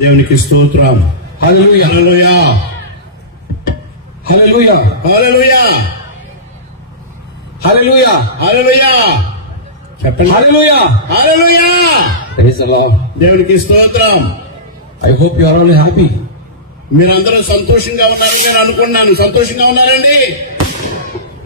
దేవునికి స్తోత్రం. హల్లెలూయా hallelujah hallelujah hallelujah hallelujah hallelujah చెప్పండి. Hallelujah hallelujah. Praise the lord. దేవునికి స్తోత్రం. I hope you are all happy. మీరందరూ సంతోషంగా ఉన్నారని నేను అనుకున్నాను. సంతోషంగా ఉన్నారండి?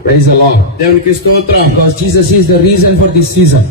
Praise the Lord. దేవునికి స్తోత్రం. Because Jesus is the reason for this season.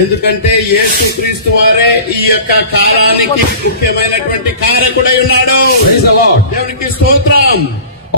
ఎందుకంటే యేసుక్రీస్తు వారే ఈ యొక్క కాలానికి ముఖ్యమైనటువంటి కారకుడై ఉన్నాడు. Praise the Lord. దేవునికి స్తోత్రం.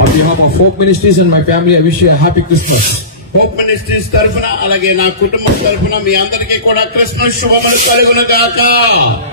On behalf of Hope Ministries and my family, I wish you a happy Christmas. Hope ministries తరఫున అలాగే నా కుటుంబం తరఫున మీ అందరికీ కూడా క్రిస్మస్ శుభములు కలుగును గాక.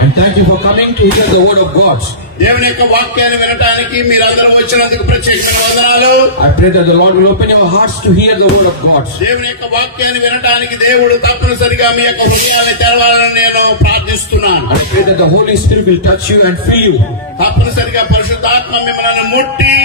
And thank you for coming to hear the word of God. దేవుని యొక్క వాక్యాన్ని వినటానికి మీరందరూ వచ్చినందుకు ప్రత్యేకమైన వందనాలు. I pray that the Lord will open your hearts to hear the word of God. దేవుని యొక్క వాక్యాన్ని వినటానికి దేవుడు తప్పనిసరిగా మీ యొక్క హృదయాన్ని తెరవాలని నేను ప్రార్థిస్తున్నాను. And I pray that the Holy Spirit will touch you and fill you. తప్పనిసరిగా పరిశుద్ధాత్మ మిమ్మల్ని ముట్టి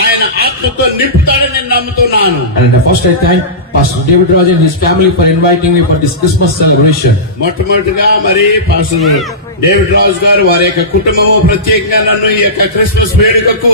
ఆయన ఆత్మతో నింపుతాడని నేను నమ్ముతున్నాను. And first I thank Pastor David Raj and his family for inviting me for this Christmas celebration. మొట్టమొదటిగా మరి పాస్టర్ డేవిడ్ రాజ్ గారు వారి యొక్క కుటుంబము ప్రత్యేకంగా నన్ను ఈ యొక్క క్రిస్మస్ వేడుకకు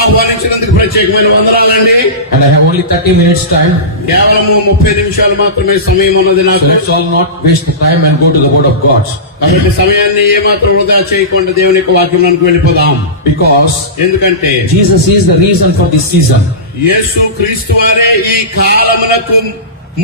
ఆహ్వానించినందుకు ప్రత్యేకమైన వందనాలండి. And I have only 30 minutes time. కేవలము 30 నిమిషాలు మాత్రమే సమయం ఉన్నది So నాకు. let's all not waste the time and go to the word of God. కాబట్టి సమయాన్ని ఏమాత్రం వృధా చేయకుండా దేవుని యొక్క వాక్యంలోకి వెళ్ళిపోదాం. Because ఎందుకంటే Jesus is the reason for this season. యేసు క్రీస్తు వారే ఈ కాలమునకు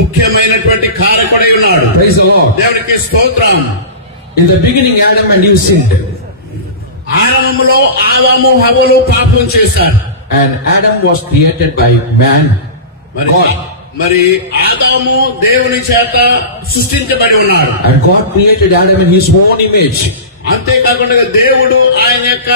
ముఖ్యమైనటువంటి కారకుడై ఉన్నాడు. Praise the Lord. దేవునికి స్తోత్రం. In the beginning, Adam and Eve sinned. ఆరంభంలో ఆదాము హవ్వలు పాపం చేశారు. And Adam was created by man. God. మరి ఆదాము దేవుని చేత సృష్టించబడి ఉన్నాడు. And God created Adam in his own image. అంతేకాకుండా దేవుడు ఆయన యొక్క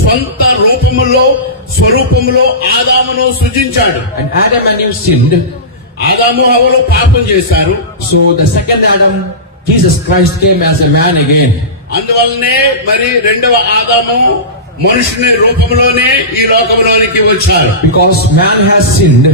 స్వంత స్వరూపములో ఆదామును సృజించాడు. And Adam and Eve sinned. ఆదాము హవ్వలు పాపం చేశారు. So the second Adam, Jesus Christ, came as a man again. అందువల్లనే మరి రెండవ ఆదాము మనుషుని రూపంలోనే ఈ లోకంలోనికి వచ్చారు. Because man has sinned.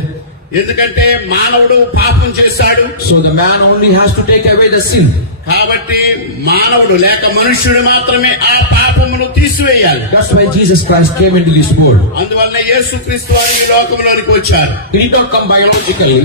ఎందుకంటే మానవుడు పాపం చేశాడు. So the man only has to take away the sin. కాబట్టి మానవుడు లేక మనుష్యుడు మాత్రమే ఆ పాపమును తీసివేయాలి. That's why Jesus Christ came into this world. అందువల్ల యేసుక్రీస్తు వారు ఈ లోకంలోనికి వచ్చారు. He did not come biologically.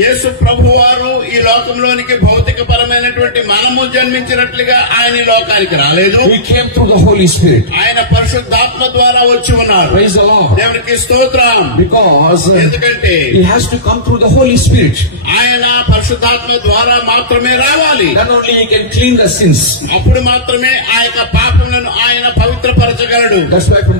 యేసు ప్రభువారు ఈ లోకంలోనికి భౌతిక పరమైనటువంటి మనము జన్మించినట్లుగా ఆయన ఈ లోకానికి రాలేదు. He came through the Holy Spirit. ఆయన పరిశుద్ధాత్మ ద్వారా వచ్చి ఉన్నారు. Praise the Lord. దేవునికి స్తోత్రం. Because ఎందుకంటే he has to come through the Holy Spirit. ఆయన పరిశుద్ధాత్మ ద్వారా మాత్రమే రావాలి. Then only he can clean the sins. అప్పుడు మాత్రమే ఆ యొక్క పాపములను ఆయన పవిత్రపరచగలడు. That's why from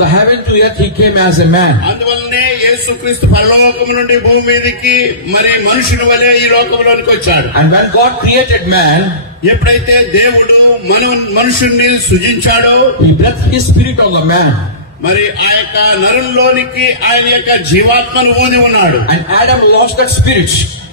the heaven to earth he came as a man. అందువల్లనే యేసుక్రీస్తు పరలోకము నుండి భూమి మీదకి మరి మనుషుల వలె ఈ లోకంలోనికి వచ్చాడు. And when God created man, ఎప్పుడైతే దేవుడు మనుషుల్ని సృజించాడో he breathed his spirit on the man. మరి ఆ యొక్క నరుల్లోనికి ఆయన యొక్క జీవాత్మను ఊది ఉన్నాడు. And Adam lost that spirit.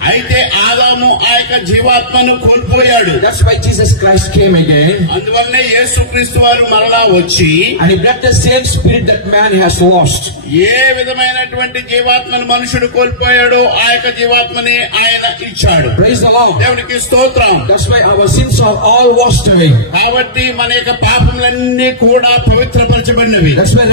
అయితే ఆదాము ఆ యొక్క జీవాత్మను కోల్పోయాడు. That's why Jesus Christ came again. అందువల్లనే యేసుక్రీస్తు వారు మరలా వచ్చి And he brought the same spirit that man has lost. ఏ విధమైనటువంటి జీవాత్మను మనుషుడు కోల్పోయాడో ఆ యొక్క జీవాత్మని ఆయన ఇచ్చాడు. Praise the Lord. దేవునికి స్తోత్రం. That's why our sins are all washed away. కాబట్టి మన యొక్క పాపములన్నీ కూడా పవిత్రపరచబడినవి. That's why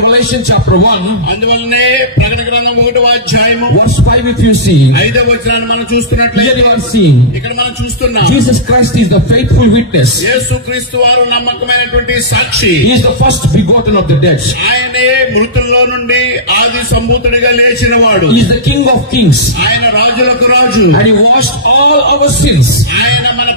Revelation chapter 1, అందువల్లనే ప్రకటన గ్రంథం 1వ అధ్యాయము verse 5, if you see, 5వ వచనాన్ని మనం here చూస్తున్నట్లయితే you are seeing ఇక్కడ మనం చూస్తున్నాం Jesus Christ is the faithful witness. యేసుక్రీస్తు వారు నమ్మకమైనటువంటి సాక్షి. He is the first begotten of the dead. ఆయనే మృతుల్లో నుండి ఆది సంభూతుడిగా లేచిన వాడు. He is the King of kings. ఆయన రాజులకు రాజు. And he washed all our sins. ఆయన మన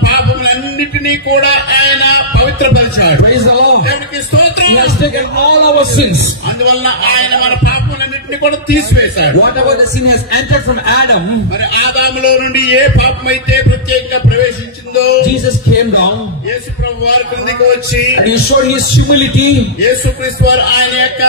పాపములన్నిటినీ కూడా ఆయన పవిత్రపరిచాడు. Praise the Lord. దేవునికి స్తోత్రం. He has taken all our sins. అందువలన ఆయన మన పాపములన్నిటినీ కూడా తీసివేశాడు. Whatever the sin has entered from Adam, మరి ఆదాములో నుండి ఏ పాపం అయితే ప్రత్యేకంగా ప్రవేశించిందో Jesus came down యేసు ప్రభు వారి క్రిందికి వచ్చి and he showed his humility. యేసుక్రీస్తు వారు ఆయన యొక్క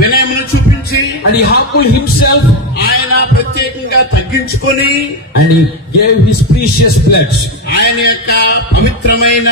వినయమును చూపించి And he humbled himself. ఆయన ప్రత్యేకంగా తగ్గించుకొని And he gave his precious blood. ఆయన యొక్క పవిత్రమైన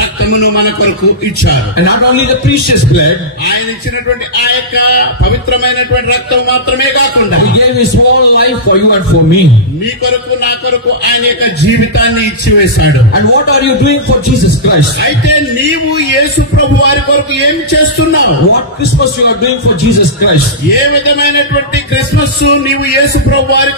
రక్తమును మన కొరకు ఇచ్చారు. And not only the precious blood, ఆయన ఇచ్చినటువంటి ఆ యొక్క పవిత్రమైనటువంటి రక్తం మాత్రమే కాకుండా he gave his whole life for you and for me. మీ కొరకు నా కొరకు ఆయన యొక్క జీవితాన్ని ఇచ్చివేశాడు. And what are you doing for Jesus Christ? అయితే నీవు యేసు ప్రభు వారి కొరకు ఏం చేస్తున్నావు? What Christmas you are doing for Jesus Christ? ఏ విధమైనటువంటి క్రిస్మస్ నీవు యేసు ప్రభు వారి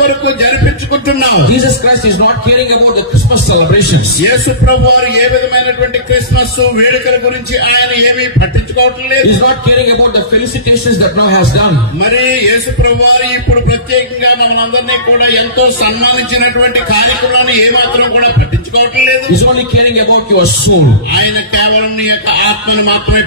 కొరకు జరిపించుకుంటున్నావు? Jesus Christ is not caring about the Christmas celebrations. యేసు ప్రభు వారు ఏ విధమైనటువంటి క్రిస్మస్ వేడుకల గురించి ఆయన ఏమీ పట్టించుకోవటం లేదు. He is not caring about the felicitations that now has done. మరి యేసు ప్రభు వారు ఇప్పుడు ప్రత్యేకంగా మనందరినీ కూడా ఎంతో సన్మానించినటువంటి కార్యక్రమాన్ని ఏమాత్రం కూడా పట్టించుకోవటం లేదు. He is only caring about your soul. ఆయన కేవలం నీ యొక్క ఆత్మను మాత్రమే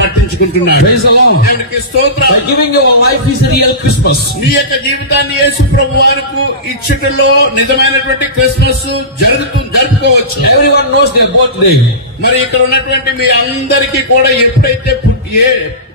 పట్టించుకుంటున్నాడు. Praise the Lord. ఆయనకి స్తోత్రం. By giving your life is a real Christmas. నీ యొక్క జీవితాన్ని యేసు ప్రభు వారికి ఇచ్చుటలో నిజమైనటువంటి Christmas జరుపుకోవచ్చు. Everyone knows their birthday. మరి ఇక్కడ ఉన్నటువంటి మీ అందరికీ కూడా ఎప్పుడైతే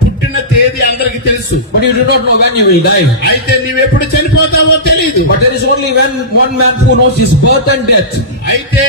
పుట్టిన తేదీ అందరికి తెలుసు. But you do not know when you will die. అయితే నీవెప్పుడు చనిపోతావో తెలియదు. But there is only one man who knows his birth and death. అయితే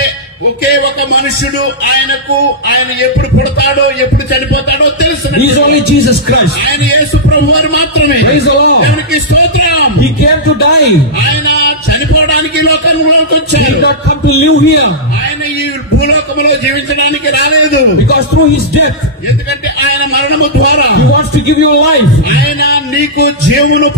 ఒకే ఒక మనుషుడు ఆయన ఎప్పుడు పుడతాడో ఎప్పుడు చనిపోతాడో తెలుసు. He is only Jesus Christ. ఆయన యేసు ప్రభువారు మాత్రమే. Praise the Lord. దేవునికి స్తోత్రం. He came to die. ఆయన చనిపోవడానికి లోకంలోకి He వచ్చాడు. did not come to live here. ఆయన ఈ భూలోకములో జీవించడానికి రాలేదు. Because through his death, ఎందుకంటే ఆయన మరణము ద్వారా he wants to give you life. ఆయన నీకు జీవమును He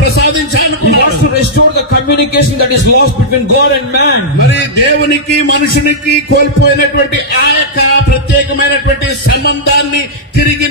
ప్రసాదించాలనుకున్నాడు. wants to restore the communication that is lost between God and man. మరి దేవునికి మనుషునికి కోల్పోయినటువంటి ఆ యొక్క ప్రత్యేకమైనటువంటి సంబంధాన్ని తిరిగి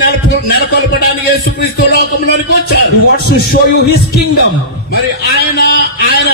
నెలకొల్పడానికి యేసుక్రీస్తు లోకంలోనికి వచ్చారు. He wants to show you his kingdom. మరి ఆయన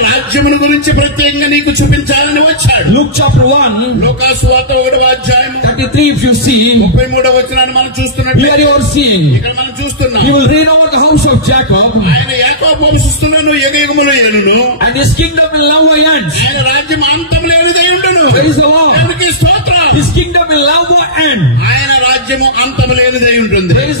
రాజ్యమును గురించి ప్రత్యేకంగా నీకు చూపించాలని వచ్చాడు. Luke chapter 1, లూకా సువార్త 1వ అధ్యాయం 33 if you see, 33వ వచనాన్ని మనం చూస్తున్నట్టు here you are seeing, ఇక్కడ మనం చూస్తున్నాం. he will reign over the house of Jacob, ఆయన యాకోబు వంశస్థులను యుగయుగములు ఏలును. and his kingdom will never end. ఆయన రాజ్యం అంతం లేనిదై ఉండును. Praise the Lord. దేవునికి స్తోత్రం. His kingdom will never end. ఆయన రాజ్యము అంతం లేనిదై ఉంటుంది. Praise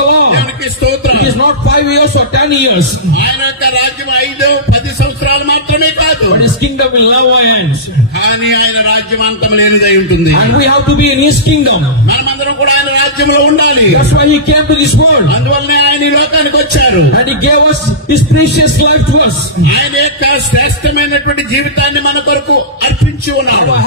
the Lord. దేవునికి స్తోత్రం. It is not 5 years or 10 years, ఆయన యొక్క రాజ్యం 5-10 సంవత్సరాలు మాత్రమే కాదు. but his kingdom will never end. కానీ ఆయన రాజ్యం అంతం లేనిదై ఉంటుంది. And we have to be in his kingdom. మనమందరం కూడా ఆయన రాజ్యంలో ఉండాలి. That's why he came to this world. అందువల్లనే ఆయన ఈ లోకానికి వచ్చారు. And he gave us his precious life to us. ఆయన యొక్క శ్రేష్టమైనటువంటి జీవితాన్ని మన కొరకు అర్పించి ఉన్నాడు. Our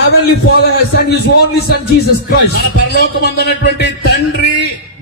heavenly Father has sent his only son Jesus Christ. మన పరలోకమందున్నటువంటి తండ్రి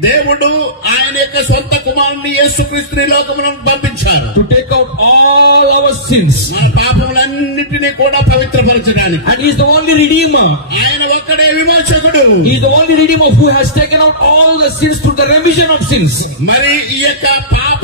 దేవుడు ఆయన యొక్క సొంత కుమారుని యేసుక్రీస్తుని లోకములకు పంపించారు. To take out all our sins. మన పాపములన్నిటినీ కూడా పవిత్రపరచడానికి. And he is the only redeemer. ఆయన ఒక్కడే విమోచకుడు. He is the only redeemer who has taken out all the sins through the remission of sins. మరి ఈ యొక్క పాప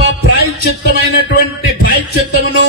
ప్రాయశ్చిత్తమును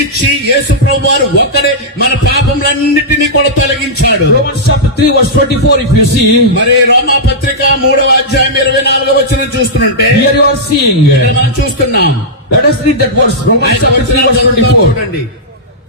ఇచ్చి యేసు ప్రభు వారు ఒక్కడే మన పాపములన్నిటినీ కూడా తొలగించాడు. Romans chapter 3 verse 24 if you see. మరి రోమా పత్రిక 3వ అధ్యాయం 24వ వచనం చూస్తుంటే Here you are seeing. మనం చూస్తున్నాం. Let us read that verse. Romans chapter 3 verse 24. చూడండి.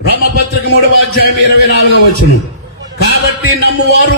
రోమా పత్రిక 3వ అధ్యాయం 24వ వచనం. కాబట్టి నమ్మువారు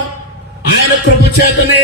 ఆయన కృప చేతనే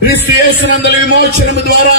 క్రీస్తు యేసునందు విమోచనము ద్వారా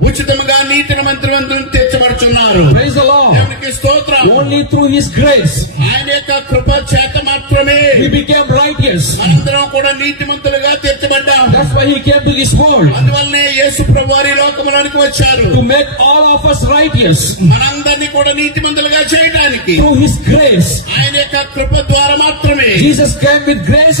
ఉచితముగా నీతిని మంత్రవంతులను తీర్చబడుచున్నారు. Praise the Lord. దేవునికి స్తోత్రం. Only through his grace ఆయన యొక్క కృప చేత మాత్రమే we became righteous. మనందరం కూడా నీతిమంతులుగా తీర్చబడ్డాం. That's why he came to this world. అందువల్లనే యేసు ప్రభువు వారి లోకములోనికి వచ్చారు. To make all of us righteous. మనందరినీ కూడా నీతిమంతులుగా చేయడానికి Through his grace. ఆయన యొక్క కృప ద్వారా మాత్రమే. Jesus came with grace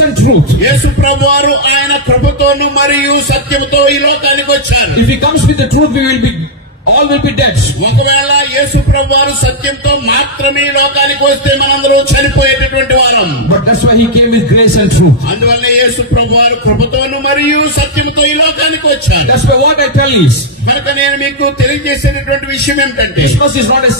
and truth. యేసు ప్రభువు వారు ఆయన కృపతోను మరియు సత్యముతో ఈ లోకానికి వచ్చారు. If he comes with the truth, all will be dead. ఒకవేళ యేసు ప్రభువు వారు సత్యంతో మాత్రమే లోకానికి వస్తే మనందరూ చనిపోయేటటువంటి వారం. But that's why he came with grace and truth. అందువల్ల యేసు ప్రభువు వారు కృపతోను మరియు సత్యముతో ఈ లోకానికి వచ్చారు. That's why what I tell is, కనుక నేను మీకు తెలియజేసేటటువంటి విషయం ఏమిటంటే Christmas is not a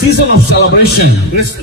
season of celebration.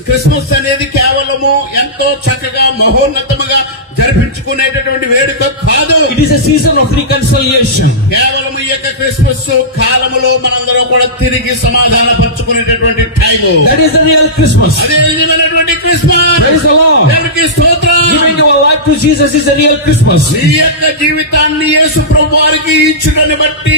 Christmas అనేది కేవలము ఎంతో చక్కగా మహోన్నతముగా జరిపించుకునేటటువంటి వేడుక కాదు. It is a season of reconciliation. కేవలం ఈ యొక్క క్రిస్మస్ కాలములో మనందరూ కూడా తిరిగి సమాధాన పరుచుకునేటటువంటి time. That is the real Christmas. అదే నిజమైనటువంటి క్రిస్మస్. Praise the Lord. దేవునికి స్తోత్రం. Giving your life to Jesus is a real Christmas. నీ యొక్క జీవితాన్ని యేసు ప్రభు వారికి ఇచ్చుటని బట్టి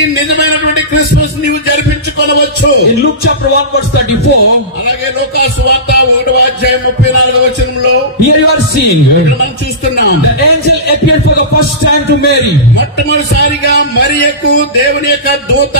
నిజమైనటువంటి క్రిస్మస్ నీవు జరిపించుకోవచ్చు. In Luke chapter 1 verse 34, అలాగే లూకా సువార్త 1వ అధ్యాయం 34వ వచనంలో here you are seeing మనం చూస్తున్నాం. the angel appeared for the first time to Mary. మొట్టమొదటిసారిగా మరియకు దేవుని యొక్క దూత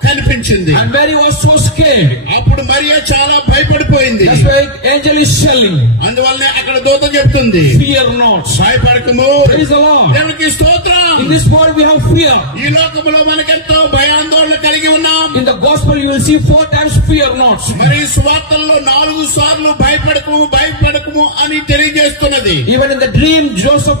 కనిపించింది. And Mary was so scared. అప్పుడు మరియ చాలా భయపడిపోయింది. That's why angel is telling, అందువల్లనే అక్కడ దూత చెప్తుంది, fear not. భయపడకము. Praise the Lord. దేవునికి స్తోత్రం. In this world we have fear. ఈ లోకములో మనకెంతో భయాందోళన కలిగి ఉన్నాం. In the gospel you will see 4 times fear not. మరి సువార్తల్లో 4 సార్లు భయపడకము అని తెలియజేస్తున్నది. Even in the dream Joseph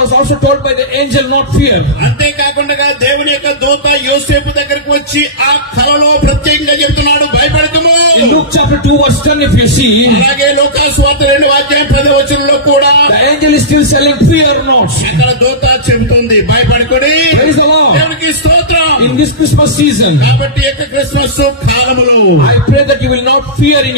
was also told by the angel not fear. అంతేకాకుండా దేవుని యొక్క దూత యోసేపు దగ్గరికి వచ్చి ఆ కలలో ప్రత్యేకంగా చెప్తున్నాడు భయపడకము. In Luke chapter 2 verse 10 if you see, అలాగే లూకాసు వార్త 2:10 కూడా the angel is still saying fear not. అక్కడ దూత చెబుతుంది భయపడకుడి. Praise the Lord. దేవునికి స్తోత్రం. In this Christmas season, కాబట్టి ఈ యొక్క క్రిస్మస్ కాలములో I pray that you will not fear in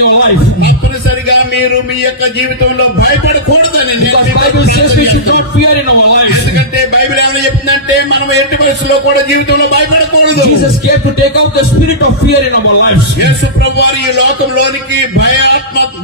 your life. తప్పనిసరిగా మీరు మీ యొక్క జీవితంలో భయపడకూడదని Because Bible says we should not fear in our lives. ఎందుకంటే బైబిల్ ఏమైనా చెప్తుందంటే మనం ఎట్టి పరిస్థితుల్లో కూడా జీవితంలో భయపడకూడదు. Jesus came to take out the spirit of fear in our lives. యేసు ప్రభువారు ఈ లోకంలోనికి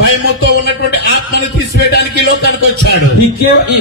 భయముతో ఉన్నటువంటి ఆత్మను తీసివేయడానికి ఈ లోకానికి వచ్చాడు.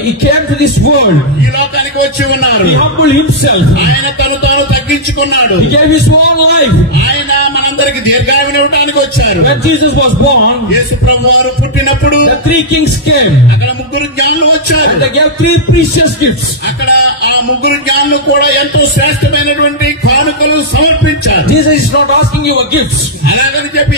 He came to this world. ఈ లోకానికి వచ్చి ఉన్నారు. He humbled himself. ఆయన తను తాను తగ్గించుకున్నాడు. He gave his own life. ఆయన మనందరికి దీర్ఘాయువుని ఇవ్వడానికి వచ్చారు. When Jesus was born, యేసు ప్రభువారు పుట్టినప్పుడు the 3 kings came. అక్కడ 3 జ్ఞానులు వచ్చారు. And they gave 3 precious gifts. అక్కడ ఆ 3 జ్ఞానులు కూడా ఎంతో శ్రేష్టమైనటువంటి కానుకలు సమర్పించారు. Jesus is not asking you a gift. అలాగని చెప్పి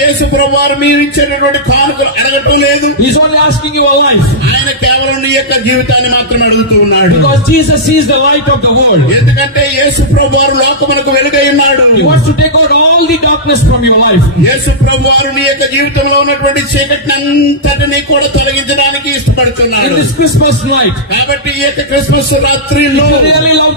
యేసు ప్రభువారు మీరు ఇచ్చేటటువంటి కానుకలు అడగటం లేదు. He is only asking you a life. ఆయన కేవలం నీ యొక్క జీవితాన్ని మాత్రం అడుగుతూ ఉన్నాడు. Because Jesus is the light of the world. ఎందుకంటే యేసు ప్రభువారు లోకమునకు వెలుగై ఉన్నాడు. He wants to take out all the darkness from your life. యేసు ప్రభువారు నీ యొక్క జీవితంలో ఉన్నటువంటి చీకటిని అంతటినీ కూడా తొలగించడానికి ఇష్టపడుతున్నాడు. In this Christmas night, కాబట్టి ఈ యొక్క క్రిస్మస్ రాత్రిలో if you really love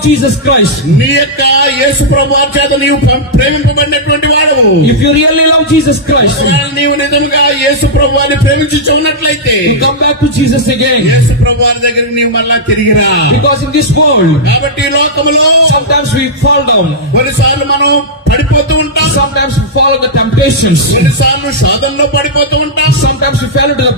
Jesus Christ, నీ యొక్క యేసు ప్రభువారి చేత నీవు ప్రేమింపబడినటువంటి వాడవు. if you really love Jesus Christ, నీవు నిజంగా యేసు ప్రభువారిని ప్రేమించుచు ఉన్నట్లయితే you come back to Jesus again. యేసు ప్రభువారి దగ్గరికి నీవు మరలా తిరిగిరా. Because in this world, కాబట్టి ఈ లోకములో sometimes we fall down. కొన్నిసార్లు మనం పడిపోతూ ఉంటాం. Sometimes we fall into temptations. కొన్నిసార్లు శోధనలో పడిపోతూ ఉంటాం. Sometimes we fall into the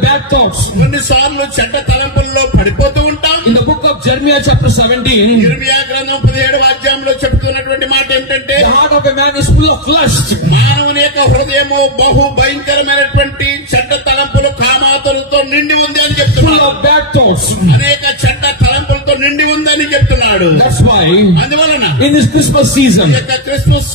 bad thoughts. కొన్నిసార్లు చెడ్డ తలంపుల్లో పడిపోతూ ఉంటాం. In the book of Jeremiah chapter 17, ఇర్మియా గ్రంథం 17వ అధ్యాయంలో చెప్తున్నటువంటి మాట ఏంటంటే the heart of a man is full of lust. మానవుని యొక్క హృదయము బహు భయంకరమైనటువంటి చెడ్డ తలంపులు కామాతులతో నిండి ఉంది అని Full చెప్తున్నాడు. of bad thoughts. అనేక చెడ్డ తలంపులతో నిండి ఉందని చెప్తున్నాడు. That's why అందువలన in this Christmas ఈ season, యొక్క క్రిస్మస్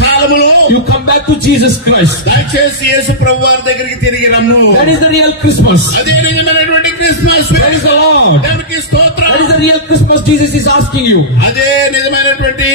కాలములో you come back to Jesus Christ. దయచేసి యేసు ప్రభువారి దగ్గరికి తిరిగి రమ్ము. That is the real Christmas. అదే నిజమైనటువంటి క్రిస్మస్. Praise the Lord. దేవునికి స్తోత్రం. That is the real Christmas Jesus is asking you. అదే నిజమైనటువంటి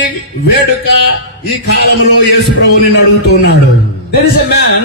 వేడుక ఈ కాలంలో యేసు ప్రభువు నిన్ను అడుగుతున్నాడు. There is a man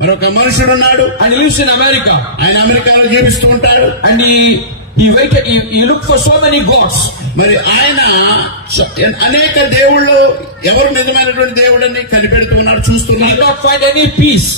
మరొక మనుషుడు ఉన్నాడు. and he lives in America. ఆయన అమెరికాలో జీవిస్తూ ఉంటాడు. And he looked for so many gods. మరి ఆయన అనేక దేవుళ్ళు ఎవరు నిజమైనటువంటి దేవుడని కనిపెడుతూ ఉన్నాడు, He చూస్తున్నాడు. did not find any peace.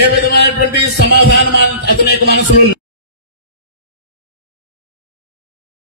ఏ విధమైనటువంటి సమాధానం అతని యొక్క మనసులో.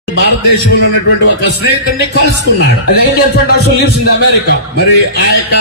భారతదేశంలో ఉన్నటువంటి ఒక స్నేహితుడిని కలుసుకున్నాడు. And the Indian friend also lives in America. మరి ఆ యొక్క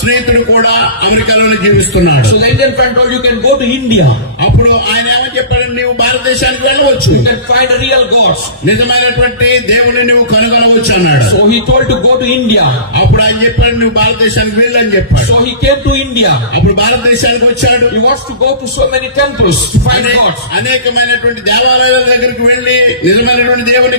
స్నేహితుడు కూడా అమెరికాలోనే జీవిస్తున్నాడు. So the Indian friend told you can go to India. అప్పుడు ఆయన ఏమని చెప్పాడు, నీవు భారతదేశానికి వెళ్ళవచ్చు, You can find a real gods. నిజమైనటువంటి దేవుని నువ్వు కనుగొనవచ్చు అన్నాడు. So he told to go to India. అప్పుడు ఆయన చెప్పాడు, నువ్వు భారతదేశానికి వెళ్ళని చెప్పాడు. So he came to India. అప్పుడు భారతదేశానికి వచ్చాడు. He wants to go to so many temples to find gods. అనేకమైనటువంటి దేవాలయాల దగ్గరికి వెళ్లి నిజమైనటువంటి దేవుని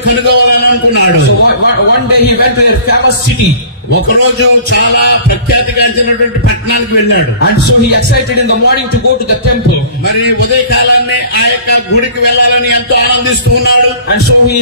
కనుగోవాలని అనుకున్నాడు. So one day he went to a famous city. ఒకరోజు చాలా ప్రఖ్యాతిగాంచినటువంటి పట్టణానికి వెళ్ళాడు. And so he excited in the morning to go to the temple. మరి ఉదయకాలాన్ని ఆ యొక్క గుడికి వెళ్ళాలని ఎంతో ఆనందిస్తూ ఉన్నాడు. And so he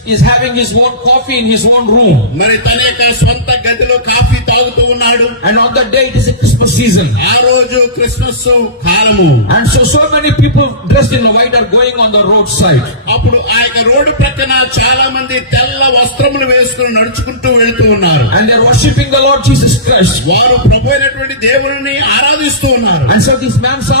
is having his own coffee in his own room. మరి తన యొక్క సొంత గదిలో కాఫీ తాగుతూ ఉన్నాడు. And on that day it is a Christmas season. ఆ రోజు క్రిస్మస్ కాలము. And so many people dressed in white are going on the roadside. అప్పుడు ఆ యొక్క రోడ్డు ప్రక్కన చాలా మంది తెల్ల వస్త్రములు వేసుకుని నడుచుకుంటూ వెళ్తూ ఉన్నారు. And they are worshiping the Lord Jesus Christ. వారు ప్రభు అయినటువంటి దేవుని ఆరాధిస్తూ ఉన్నారు. And so this man saw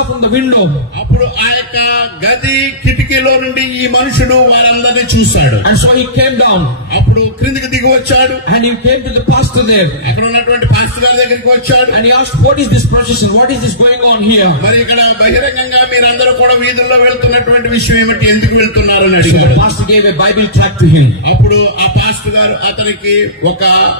from the window. అప్పుడు ఆ యొక్క గది కిటికీలో నుండి ఈ మనుషుడు వారందరినీ చూశాడు. And so he came down. అప్పుడు క్రిందికి దిగి వచ్చాడు. And he came to the pastor there. అక్కడ ఉన్నటువంటి పాస్టర్ గారి దగ్గరికి వచ్చాడు. And he asked, what is this procession? What is this going on here? మరి ఇక్కడ బహిరంగంగా మీరందరూ కూడా వీధుల్లో వెళ్తున్నటువంటి విషయం ఏమిటి, ఎందుకు వెళ్తున్నారని So అడిగాడు. the pastor gave a Bible tract to him. అప్పుడు ఆ పాస్టర్ గారు అతనికి ఒక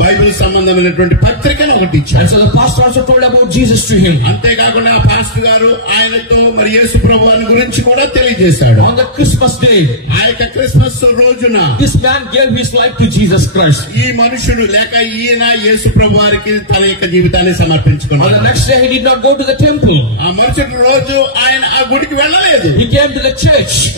బైబిల్ సంబంధమైనటువంటి పత్రికను ఒకటి ఇచ్చారు. And so the pastor also told about Jesus to him. అంతేకాకుండా పాస్టర్ గారు ఆయనతో మరి యేసు ప్రభువుని గురించి కూడా తెలియజేశాడు. On the Christmas day, ఆ యొక్క క్రిస్మస్ రోజున this man gave his life to Jesus Christ. ఈ మనుషుడు లేక ఈయన యేసు ప్రభువారికి తన యొక్క జీవితాన్ని On సమర్పించుకున్నాడు. the next day, he did not go to the temple. ఆ మరుసటి రోజు ఆయన ఆ గుడికి వెళ్ళలేదు, He came to the church.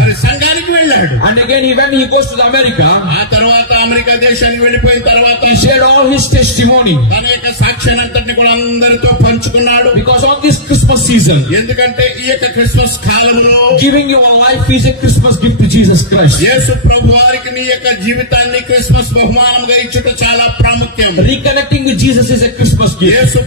మరి సంఘానికి వెళ్ళాడు. And again, when he goes to the America, ఆ తర్వాత అమెరికా దేశానికి వెళ్ళిపోయిన తర్వాత he shared all his testimony. తన యొక్క సాక్ష్యాన్ని అంతటిని కూడా అందరితో పంచుకున్నాడు. Because on this Christmas season, ఎందుకంటే ఈ యొక్క క్రిస్మస్ కాలంలో giving your life is a Christmas gift to Jesus Christ. యేసు ప్రభువారికి నీ యొక్క జీవితాన్ని క్రిస్మస్ బహుమానంగా ఇచ్చుట చాలా ప్రాముఖ్యం. Reconnecting with Jesus is a Christmas gift. యేసు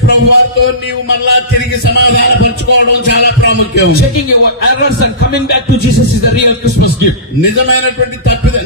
ప్రభువారితో నీవు మళ్ళా తిరిగి సమాధాన పంచుకోవడం చాలా ప్రాముఖ్యం. Checking your errors and coming back to Jesus is the real Christmas gift. నిజమైనటువంటి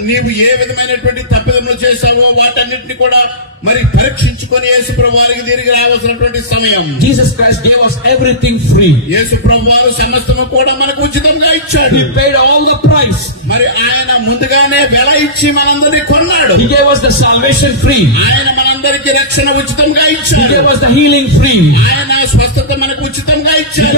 నీవు ఏ విధమైనటువంటి తప్పిదములు చేశావో వాటన్నిటిని కూడా మరి పరీక్షించుకొని యేసు ప్రభువారికి తిరిగి రావాల్సినటువంటి సమయం. Jesus Christ gave us everything free. యేసు ప్రభువారు సమస్తము కూడా మనకు ఉచితంగా ఇచ్చాడు. He paid all the price. మరి ఆయన ముందుగానే వెల ఇచ్చి మనందరినీ కొన్నాడు. He gave us the salvation free. ఆయన మనందరికీ రక్షణ ఉచితంగా He ఇచ్చాడు. gave us the healing free. ఆయన స్వస్థత మనకు ఉచితంగా He ఇచ్చాడు.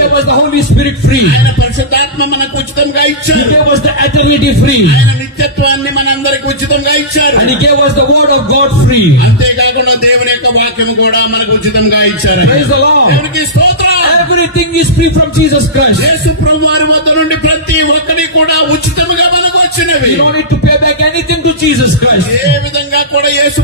gave us the Holy Spirit free. ఆయన పరిశుద్ధాత్మ మనకు ఉచితంగా He ఇచ్చాడు. gave us the eternity free. ఆయన నిత్యత్వాన్ని మనందరికి ఉచితంగా ఇచ్చారు. And He gave us the word of God free. అంతేకాకుండా దేవుని యొక్క వాక్యం కూడా మనకు ఉచితంగా ఇచ్చారు. Praise the Lord. దేవునికి స్తోత్రం. Everything is free from Jesus Christ. యేసు ప్రభువారి వద్ద నుండి ప్రతి ఒక్కటి కూడా ఉచితంగా మనకు వచ్చినవి. You don't need to pay back anything to Jesus Christ. ఏ విధంగా కూడా యేసు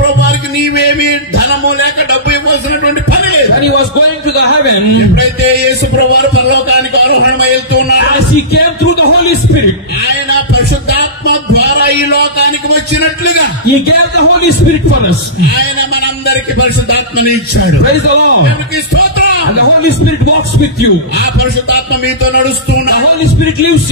ప్రభువారికి నీవేమి ధనము లేక డబ్బు ఇవ్వాల్సినటువంటి పని లేదు. When He was going to the heaven, ఎప్పుడైతే యేసు ప్రభువారు పరలోకానికి ఆరోహణమై వెళ్తున్నాడో as He came through the Holy Spirit, ఆయన పరిశుద్ధాత్మ ద్వారా ఈ లోకానికి వచ్చినట్లుగా He gave the Holy Spirit for us. ఆయన మనందరికి పరిశుద్ధాత్మని ఇచ్చాడు. Praise the Lord. దేవునికి స్తోత్రం. And the Holy Spirit walks with you. ఆ పరిశుద్ధాత్మ మీతో నడుస్తున్నాడు. The Holy Spirit lives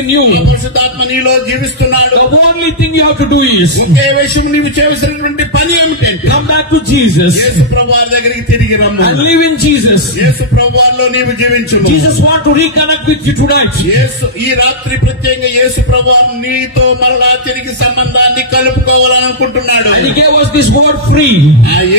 in you. ఆ పరిశుద్ధాత్మ నీలో జీవిస్తున్నాడు. The only thing you have to do is ఒకే విషయం నీవు చేయాల్సినటువంటి పని ఏమిటంటే come back to Jesus యేసు ప్రభువారి దగ్గరికి తిరిగి రమ్ము. and live in Jesus. యేసు ప్రభువారిలో నీవు జీవించుము. Jesus wants to reconnect with you tonight. యేసు ఈ రాత్రి ప్రత్యేకంగా యేసు ప్రభువారు నీతో మరలా తిరిగి సంబంధాన్ని కలుపుకోవాలనుకుంటున్నాడు. And He gave us this word free.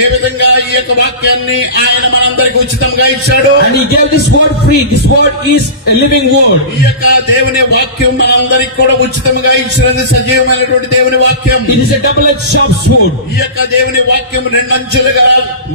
ఏ విధంగా ఈ యొక్క వాక్యాన్ని ఆయన మనందరికి ఉచితంగా ఇచ్చాడు. And He gave this word free. This word is a living word. ఈ యొక్క దేవుని వాక్యం మనందరికి కూడా ఉచితంగా ఇచ్చినది సజీవమైనటువంటి దేవుని వాక్యం. It is a double-edged sharp sword. ఈ యొక్క దేవుని వాక్యం రెండంచులుగా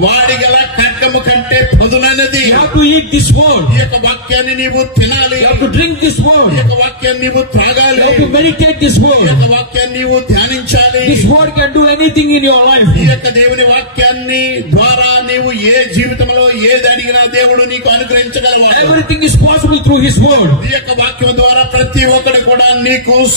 వాడిగల ఖడ్గము కంటే పదునైనది. You have to eat this word. ఈ యొక్క వాక్యాన్ని నీవు తినాలి. You have to drink this word. ఈ యొక్క వాక్యాన్ని నీవు త్రాగాలి. You have to meditate this ఈ word. యొక్క వాక్యాన్ని నీవు ధ్యానించాలి. This word can do anything in your life. ఈ యొక్క దేవుని వాక్యాన్ని ద్వారా నీవు ఏ జీవితంలో ఏది అడిగినా దేవుడు నీకు అనుగ్రహించగలవాడు. Everything is possible through His word. ఈ యొక్క వాక్యం ద్వారా ప్రతి ఒక్కటి కూడా నీకు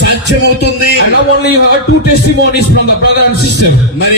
సాధ్యమవుతుంది. And now only you heard two testimonies from the brother and sister. మరి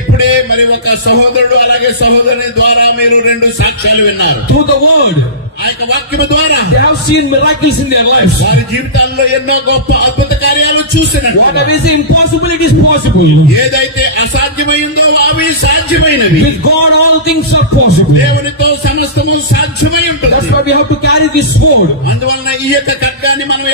ఇప్పుడే మరి ఒక సహోదరుడు అలాగే సహోదరుని ద్వారా మీరు రెండు సాక్ష్యాలు విన్నారు. Through the word, ఆ యొక్క వాక్యము ద్వారా they have seen miracles in their lives. వారి జీవితాల్లో ఎన్నో గొప్ప అద్భుత కార్యాలు చూసినట్టు Whatever is impossible, it is possible. ఏదైతే అసాధ్యమైందో అవి సాధ్యమైనవి. With God, all things are possible. దేవునితో సమస్తము సాధ్యమై ఉంటుంది. That's why we have to carry this sword. అందువలన ఈ యొక్క ఖడ్గాన్ని మనం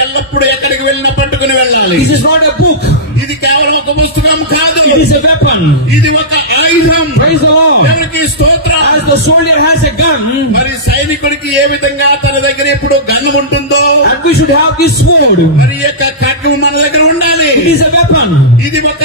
ఎల్లప్పుడూ ఎక్కడికి వెళ్ళినా పట్టుకుని వెళ్ళాలి. This is not a book. ఇది కేవలం ఒక పుస్తకం కాదు, It is a weapon. ఇది ఒక ఆయుధం. Praise the Lord. దేవునికి స్తోత్రం. As the soldier has a gun, మరి సైనికుడికి ఏ విధంగా తన దగ్గర ఎప్పుడు గన్ను ఉంటుందో and we should have this sword. మరి ఈ యొక్క ఖడ్గం మన దగ్గర ఉండాలి. It is a weapon. ఇది ఒక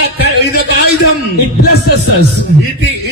ఆయుధం. It blesses us.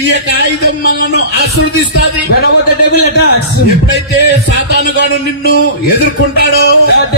ఈ యొక్క ఆయుధం మనను ఆశీర్వదిస్తాది. Whenever the devil attacks, ఎప్పుడైతే సాతానుగాడు నిన్ను ఎదుర్కొంటాడో,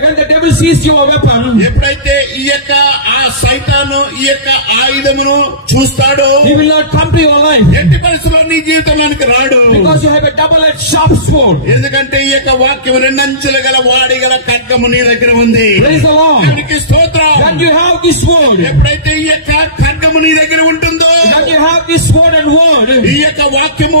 when the devil sees your weapon, ఎప్పుడైతే ఈ యొక్క ఆ సైతాను ఈ యొక్క ఆయుధమును చూస్తాడో, he will not come to your life. ఎట్టి పరిస్థితుల్లో నీ జీవితంలోనికి రాడు. Because you have a double-edged sharp sword. ఎందుకంటే ఈ యొక్క వాక్యం రెండంచులు గల వాడి గల ఖడ్గము నీ దగ్గర ఉంది. Praise the Lord. దేవునికి స్తోత్రం. When you have this word, ఎప్పుడైతే ఈ యొక్క ఖడ్గము నీ దగ్గర ఉంటుందో, when you have this word and word, ఈ యొక్క వాక్యము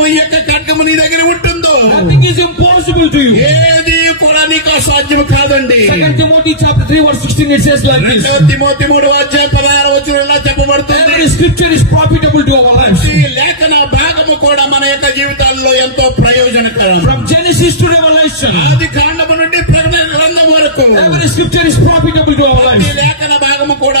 ఈ యొక్క ఖడ్గము నీ దగ్గర ఉంటుందో, nothing is impossible to you. ఏది కూడా నీకు అసాధ్యం కాదండి. 2 Timothy chapter 3 verse 16 it says like this. 2 Timothy 3:16 ఇలా చెప్పబడుతుంది. Every scripture is profitable to our lives. ఈ లేఖన భాగము కూడా మన యొక్క జీవితాల్లో ఎంతో ప్రయోజనకరం. From Genesis to Revelation, ఆది కాండము నుండి ప్రకటన గ్రంథం వరకు every scripture is profitable to our ఈ lives. లేఖన భాగము కూడా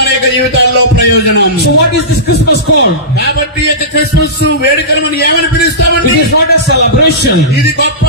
మన యొక్క జీవితాల్లో ప్రయోజనం. So what is this Christmas called? కాబట్టి ఈ క్రిస్మస్ వేడుకలను ఏమని పిలుస్తామండి? It is not a celebration. ఇది గొప్ప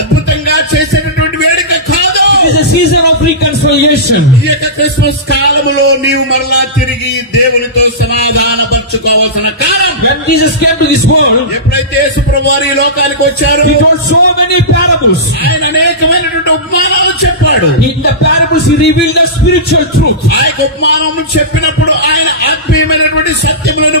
అద్భుతంగా చేసేటటువంటి వేడుక కాదు. It is a season of reconciliation. ఈ యొక్క క్రిస్మస్ కాలములో నీవు మరలా తిరిగి దేవునితో సమాధానపరచుకోవాల్సిన కాలం. When Jesus came to this world, ఎప్పుడైతే యేసు ప్రభువారు ఈ లోకానికి వచ్చారు, he told so many parables. ఆయన అనేకమైనటువంటి ఉపమానాలు చెప్పాడు. In the parables he revealed the spiritual truth. ఆ యొక్క ఉపమానం చెప్పినప్పుడు ఆయన ఆత్మీయమైనటువంటి సత్యములను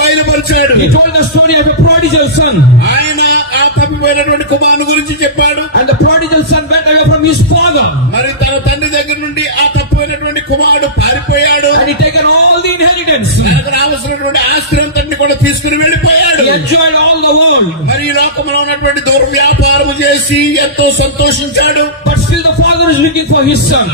బయలుపరిచాడు. He told the story of a prodigal son. ఆయన ఆ తప్పిపోయినటువంటి కుమారుని గురించి చెప్పాడు. And the prodigal son went away from his father. మరి తన తండ్రి దగ్గర నుండి ఆ తప్పిపోయినటువంటి కుమారుడు పారిపోయాడు. And he taken all the inheritance. తనకు రావాల్సినటువంటి ఆస్తి అంతటిని కూడా తీసుకుని వెళ్ళిపోయాడు. He enjoyed all the world. మరి ఈ లోకంలో ఉన్నటువంటి దుర్వ్యాపారం చేసి ఎంతో సంతోషించాడు. But still the father is looking for his son.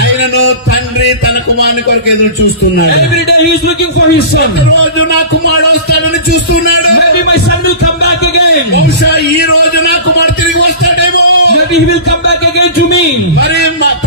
ఆయనను తండ్రి తన కుమారుని కొరకు ఎదురు చూస్తున్నాడు. Every day he is looking for his son. రోజు నా కుమారుడు వస్తాడని చూస్తున్నాడు. Maybe my son will come back again. బహుశా ఈ రోజు నా కుమారుడు తిరిగి వస్తాడేమో. Maybe he will come back again to me. మరి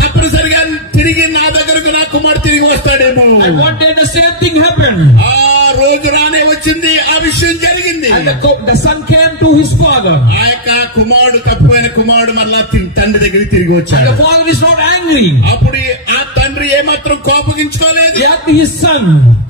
తప్పనిసరిగా తిరిగి నా దగ్గరకు నా కుమారుడు తిరిగి వస్తాడేమో. And one day the same thing happened. ఆ రోజు రానే వచ్చింది, ఆ విషయం జరిగింది. And the son came to his father. ఆ యొక్క కుమారుడు తప్పిపోయిన కుమారుడు మరలా తండ్రి దగ్గరికి తిరిగి And వచ్చాడు. the father is not angry. అప్పుడు ఆ తండ్రి ఏమాత్రం కోపగించుకోలేదు. He hugged his son.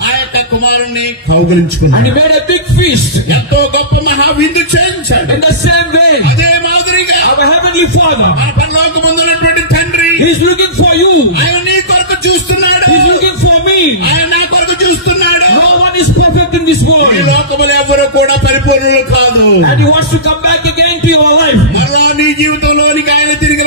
ఆ యొక్క కుమారుణ్ణి కౌగిలించుకున్నాడు. And he made a big feast. ఎంతో గొప్ప మహావిందు చేయించాడు. In the same way, అదే మాదిరిగా our heavenly father, మన పరలోకమందున్నటువంటి తండ్రి he is looking for you. ఆయన నీ కొరకు చూస్తున్నాడు. He is looking for me. ఆయన నా కొరకు చూస్తున్నాడు. No one is perfect in this ఈ world. లోకములు ఎవరు కూడా పరిపూర్ణులు కాదు. And he wants to come back again to your life. మరలా నీ జీవితంలోనికి ఆయన తిరిగి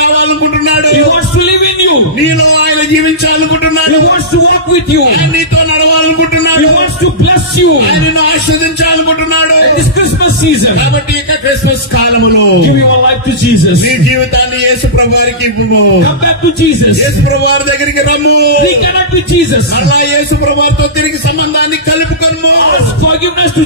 రావాలనుకుంటున్నాడు. He wants to live in you. నీలో ఆయన జీవించాలనుకుంటున్నాడు. He wants to walk with you. ఆయన నీతో నడవాలనుకుంటున్నాడు. He wants to bless you. ఆయన నిన్ను ఆశీర్వదించాలనుకుంటున్నాడు. In this Christmas season, కాబట్టి ఇక క్రిస్మస్ కాలములో give your life to Jesus. నీ జీవితాన్ని యేసు ప్రభువారికి ఇవ్వు. Come back to Jesus. యేసు ప్రభువారి దగ్గరికి రమ్ము. Reconnect with Jesus. మరలా యేసు ప్రభువారితో తిరిగి సంబంధాన్ని కలుపుకొనుము. Ask forgiveness to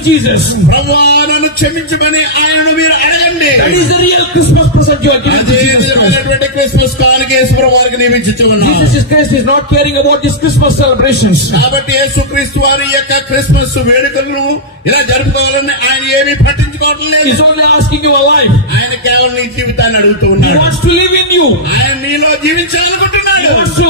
Jesus. ప్రభువా నన్ను క్షమించమని ఆయనను మీరు అడగండి. That is the real Christmas present you are giving to అదే Jesus Christ. నిజమైనటువంటి క్రిస్మస్ కానుక యేసు ప్రభువారికి నియమించుచున్నాను. Jesus Christ is not caring about these Christmas celebrations. కాబట్టి యేసుక్రీస్తు వారి యొక్క క్రిస్మస్ వేడుకలను ఇలా జరుపుకోవాలని ఆయన ఏమీ పట్టించుకోవడం లేదు. He's only asking you a life. ఆయన కేవలం నీ జీవితాన్ని అడుగుతూ He ఉన్నాడు. wants to live in you. ఆయన నీలో జీవించాలనుకుంటున్నాడు. He wants to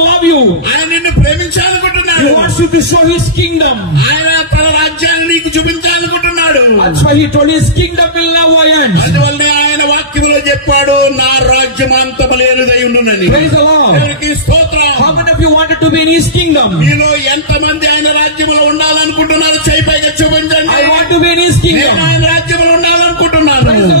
love you. ఆయన నిన్ను ప్రేమించాలనుకుంటున్నాడు. He wants you to show His kingdom. ఆయన తన రాజ్యాన్ని నీకు చూపించాలనుకుంటున్నాడు. That's why He told His kingdom will never end. అందువల్లనే ఆయన వాక్యంలో చెప్పాడు, నా రాజ్యం అంతము లేనిదై ఉండునని. Praise the Lord. దేవునికి స్తోత్రం. How many of you wanted to be in His kingdom? మీలో ఎంతమంది ఆయన రాజ్యంలో ఉండాలనుకుంటున్నారు? చేయి పైగా చూపించండి. I want to be in His నేను kingdom. ఆయన రాజ్యంలో ఉండాలనుకుంటున్నాను. Praise the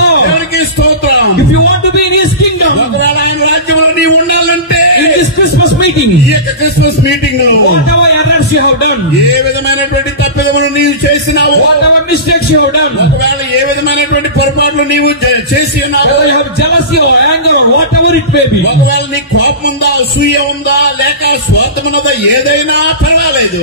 Lord. దేవునికి స్తోత్రం. If you want to be in His kingdom, ఒకవేళ ఆయన రాజ్యంలో నీవు ఉండాలంటే in this Christmas meeting, ఈ యొక్క క్రిస్మస్ మీటింగ్ లో whatever errors you have done, ఏ విధమైనటువంటి తప్పిదములు నీవు చేసినావు, whatever mistakes you have done, ఒకవేళ ఏ విధమైనటువంటి పొరపాట్లు నీవు చేసి ఉన్నావు, whether you have jealousy or anger or whatever it may be, ఒకవేళ నీ కోపం ఉందా, అసూయ ఉందా, లేక స్వార్థం ఉన్నదా, ఏదైనా పర్వాలేదు,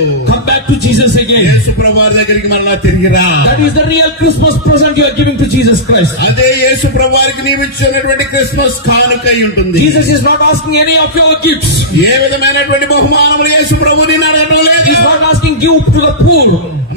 come back to Jesus again. యేసు ప్రభువారి దగ్గరికి మరలా తిరిగి రా. That is the real Christmas present you are giving to Jesus Christ. అదే యేసు ప్రభువారికి నీవు ఇచ్చినటువంటి క్రిస్మస్ కానుకై ఉంటుంది. Jesus is not asking any of your gifts. ఏ విధమైనటువంటి బహుమానములు యేసు ప్రభు నిన్ను అడగడం లేదు. He is not asking give to the poor.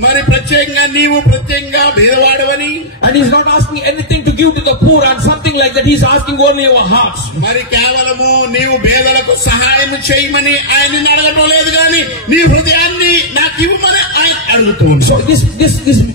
మరి ప్రత్యేకంగా నీవు ప్రత్యేకంగా భేదవాడవని, And He is not asking anything to give to the poor and something like that. He is asking only our hearts. మరి కేవలము నీవు పేదలకు సహాయం చేయమని ఆయన నిన్ను అడగటం లేదు, కానీ నీ హృదయాన్ని నాకు ఇవ్వమని ఆయన అడుగుతుంది. So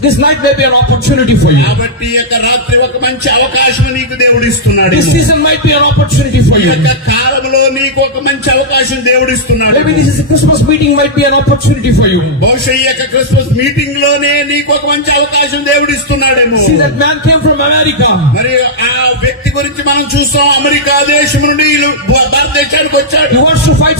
this night may be an opportunity for you. కాబట్టి ఈ యొక్క రాత్రి ఒక మంచి అవకాశం నీకు దేవుడు ఇస్తున్నాడు. This season might be an opportunity for ఈ you. యొక్క కాలంలో నీకు ఒక మంచి అవకాశం దేవుడు ఇస్తున్నాడు. Maybe this is a Christmas meeting might be an opportunity for you. బహుశా ఈ యొక్క క్రిస్మస్ మీటింగ్ లోనే నీకు ఒక మంచి అవకాశం దేవుడు ఇస్తున్నాడేమో. See, that man came from America. మరి ఆ వ్యక్తి గురించి మనం చూస్తాం, అమెరికా దేశం నుండి భారతదేశానికి వచ్చాడు. He wants to fight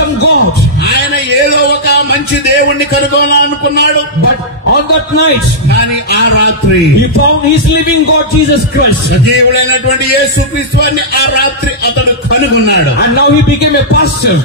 some God. ఆయన ఏదో ఒక మంచి దేవుణ్ణి కనుగొనాలనుకున్నాడు. But on that night, కానీ ఆ రాత్రి he found his living God Jesus Christ. సజీవుడైనటువంటి యేసుక్రీస్తు వారిని ఆ రాత్రి అతడు కనుగొన్నాడు. And now he became a pastor.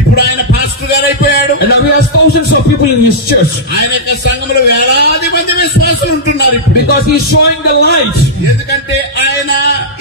ఇప్పుడు ఆయన పాస్టర్ గా వారైపోయాడు. And now he has thousands of people in his church. ఆయన యొక్క సంఘంలో వేలాది మంది విశ్వాసులు ఉంటున్నారు ఇప్పుడు. Because he is showing the light. ఎందుకంటే ఆయన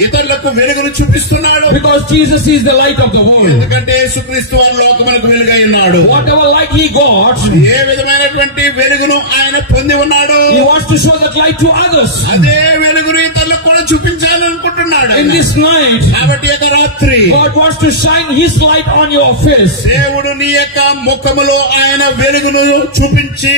ఇతరులకు వెలుగును చూపిస్తున్నాడు. Because Jesus is the light of the world. ఎందుకంటే యేసుక్రీస్తు వారు లోకమునకు వెలుగై ఉన్నాడు. Whatever light he got, ఏ విధమైనటువంటి వెలుగును ఆయన పొంది ఉన్నాడు. he wants to show that light to others. అదే వెలుగును ఇతరులకు కూడా చూపించాలనుకుంటున్నాడు. In this night, కాబట్టి ఈ రాత్రి God wants to shine his light on your face. దేవుడు నీ యొక్క ముఖములో ఆయన వెలుగును చూపించి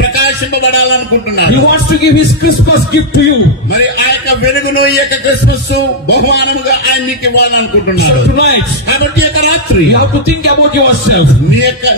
ప్రకాశింపబడాలనుకుంటున్నాడు. He wants to give his Christmas gift to you. మరి ఆ యొక్క వెలుగును ఈ యొక్క క్రిస్మస్ బహుమానముగా ఆయన నీకు ఇవ్వాలనుకుంటున్నాడు. So tonight, కాబట్టి ఈ రాత్రి you have to think about yourself.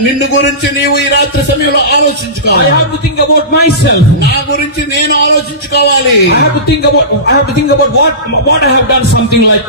నిన్ను గురించి నీవు ఈ రాత్రి సమయంలో I ఆలోచించుకోవాలి. have to think about myself. నా గురించి నేను ఆలోచించుకోవాలి. I have to think about what I have done something like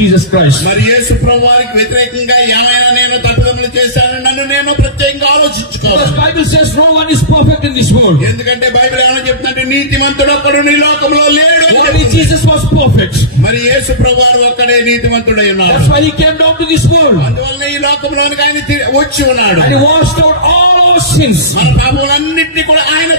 Jesus Christ. మరి యేసు ప్రభువారికి వ్యతిరేకంగా ఏమైనా నేను తప్పుదములు చేశాను, నన్ను నేను ప్రత్యేకంగా ఆలోచించుకోవాలి. Because Bible says no one is perfect in this world. ఎందుకంటే బైబిల్ ఏమని చెప్తుందంటే నీతిమంతుడు ఒక్కడు నీ లోకంలో లేడు. Only Jesus was perfect. మరి యేసు ప్రభువారు ఒక్కడే నీతిమంతుడై ఉన్నాడు. That's why he came down to this world. అందువల్ల ఈ లోకంలోనికి ఆయన వచ్చి ఉన్నాడు. And he washed out all our sins. మన పాపములన్నింటినీ కూడా ఆయన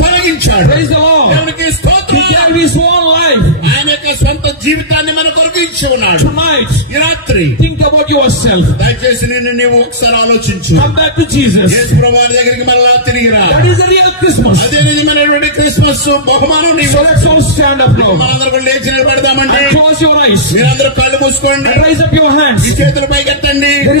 తొలగించాడు. Praise the Lord. దేవునికి స్తోత్రం. He gave his own life. ఆయన యొక్క సొంత జీవితాన్ని మన కొరకు ఇచ్చి ఉన్నాడు. Tonight, ఈ రాత్రి think about yourself. దయచేసి నిన్ను నీవు ఒకసారి ఆలోచించు. Come back to Jesus. యేసు ప్రభువారి దగ్గరికి మళ్ళా తిరిగి రా. That is the real Christmas. అదే నిజమైనటువంటి క్రిస్మస్ బహుమానం నీవు. So let's all stand up now. మనందరూ కూడా లేచి నిలబడదామండి. And close your eyes. మీరందరూ కళ్ళు మూసుకోండి. And raise up your hands. ఈ చేతుల పైకెత్తండి. There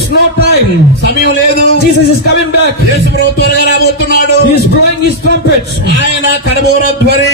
is no time. సమయం లేదు. Jesus is coming back. యేసు ప్రభు త్వరగా రాబోతున్నాడు. He is blowing his trumpet. ఆయన కడబోర ధ్వని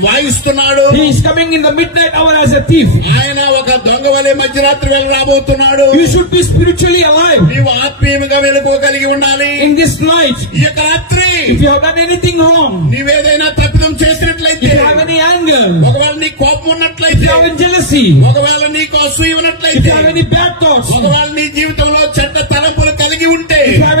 వాయిస్తున్నాడు. He is coming in the midnight hour as a thief. ఆయన ఒక దొంగ వలె మధ్యరాత్రి వేళ రాబోతున్నాడు. You should be spiritually alive. నీవు ఆత్మీయంగా వెలుకోగలిగి ఉండాలి. In this night, ఈ యొక్క రాత్రి if you have done anything wrong, నీవేదైనా తప్పిదం చేసినట్లయితే, if you have any anger, ఒకవేళ నీ కోపం if ఉన్నట్లయితే, you have any jealousy, ఒకవేళ నీకు అసూయ if ఉన్నట్లయితే, you have any bad thoughts, ఒకవేళ నీ జీవితంలో చెడ్డ తలంపులు కలిగి ఉంటే, if you have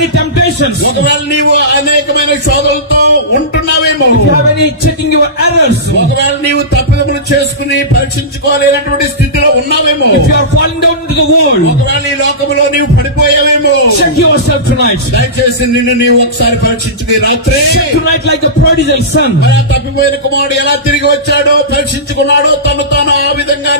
any temptations, if ఒకవేళ నీవు అనేకమైన శోధనలతో ఉంటున్నావేమో, you have any checking your errors, ఒకవేళ నీవు తప్పిదములు చేసుకుని పరీక్షించుకోలేనటువంటి స్థితిలో ఉన్నావేమో, if you are falling down into the world, ఒకవేళ ఈ లోకంలో నీవు పడిపోయావేమో, check yourself tonight. దయచేసి నిన్ను నీవు ఒకసారి పరీక్షించుకుని రాత్రి Check tonight like the prodigal son. మరి ఆ తప్పిపోయిన కుమారుడు ఎలా తిరిగి వచ్చాడో పరీక్షించుకున్నాడో తను తాను ఆ విధంగా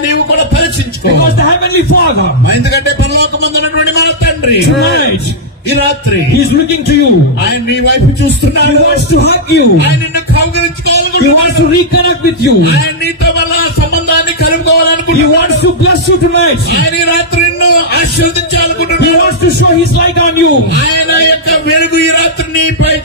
నీవు కూడా పరీక్షించుకో. Because the heavenly Father, ఎందుకంటే పరలోకమందున్నటువంటి మన తండ్రి tonight, ఈ రాత్రి he is looking to you. ఆయన నీ వైపు He చూస్తున్నాడు. wants to hug you. ఆయన నిన్ను He కౌగిలించుకోవాలనుకుంటున్నాడు. wants to reconnect with you. ఆయన నీతో వల్ల సంబంధాన్ని He కలుపుకోవాలనుకుంటున్నాడు. wants to bless you tonight. ఆయన ఈ రాత్రి నిన్ను He ఆశీర్వదించాలనుకుంటున్నాడు. wants to show his light on you. ఆయన యొక్క వెలుగు ఈ రాత్రి నీపై He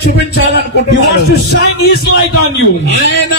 చూపించాలనుకుంటున్నాడు. wants to shine his light on you. ఆయన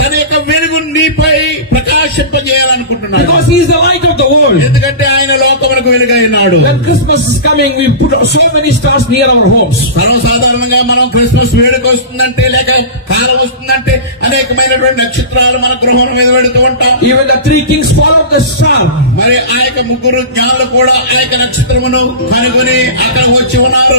తన యొక్క వెలుగు నీపై ప్రకాశింపజేయాలనుకుంటున్నాడు. Because he is the light of the world. ఎందుకంటే ఆయన లోకమునకు వెలుగైనాడు. When Christmas is coming, we put so many stars near our homes. సర్వసాధారణంగా మనం క్రిస్మస్ వేడుక వస్తుందంటే లేక కాలం వస్తుందంటే అనేకమైనటువంటి నక్షత్రాలు మన గృహం మీద పెడుతూ ఉంటాం. Even the three kings followed the star. మరి ఆ యొక్క ముగ్గురు జ్ఞానులు కూడా ఆ యొక్క నక్షత్రమును కనుగొని అక్కడ వచ్చి ఉన్నారు.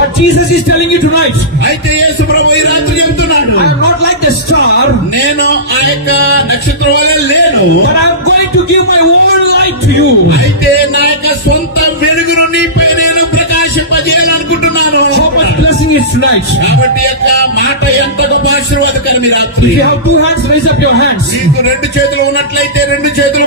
But Jesus is telling you tonight, అయితే యేసు ప్రభు ఈ రాత్రి చెబుతున్నాడు, I am not like the star, నేను ఆ యొక్క నక్షత్రం వలె లేను, but I am going to give my own light to you. అయితే నా యొక్క సొంత వెలుగును నీపై నేను ప్రకాశింపజేయాలనుకుంటున్నాను. How much blessing is tonight? కాబట్టి యొక్క మాట ఎంత గొప్ప ఆశీర్వాదకరం ఈ రాత్రి. If you have two hands, raise up your hands. నీకు రెండు చేతులు ఉన్నట్లయితే రెండు చేతులు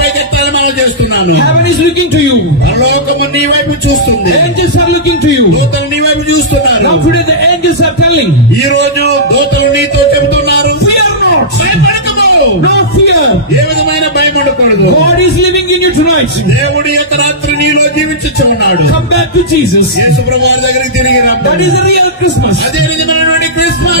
పైకెత్తాలని మనం చేస్తున్నాను. Heaven is looking to you. పరలోకము నీ వైపు చూస్తుంది. Angels are looking to you. దూతలు నీ వైపు చూస్తున్నారు. Now today the angels are telling, ఈ రోజు దూతలు నీతో చెబుతున్నారు, fear not. భయపడకము. No fear. ఏ విధమైన భయం ఉండకూడదు. God is living in you tonight. దేవుడి యొక్క రాత్రి నీలో జీవించుచు ఉన్నాడు. Come back to Jesus. యేసు ప్రభు వారి దగ్గరికి తిరిగి రా. That is the real Christmas. అదే నిజమైనటువంటి Christmas.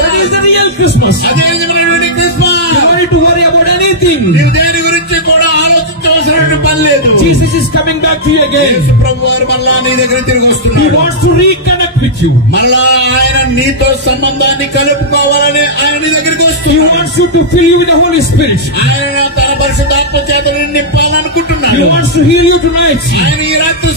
That is the real Christmas. అదే నిజమైనటువంటి You Christmas. don't need to worry about anything. నీవు దేని గురించి కూడా ఆలోచించవలసిన పని లేదు. Jesus is coming back to you again. యేసు ప్రభు వారు మళ్ళా నీ దగ్గర తిరిగి He వస్తున్నాడు. wants to reconnect with you. మళ్ళా ఆయన నీతో సంబంధాన్ని కలుపుకోవాలని ఆయన నీ దగ్గరికి He వస్తున్నాడు. wants you to fill you with the Holy Spirit. ఆయన తన పరిశుద్ధాత్మ చేత నింపాలనుకుంటున్నాడు. He wants to heal you tonight. ఆయన ఈ రాత్రి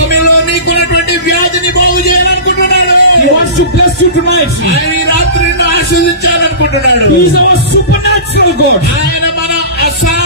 సమయంలో నీకున్నటువంటి వ్యాధిని బాగు చేయాలనుకుంటున్నాడు. He wants to bless you tonight. ఆయన ఈ రాత్రి నిన్ను ఆశీర్వదించాలనుకుంటున్నాడు. He is our supernatural God. ఆయన మన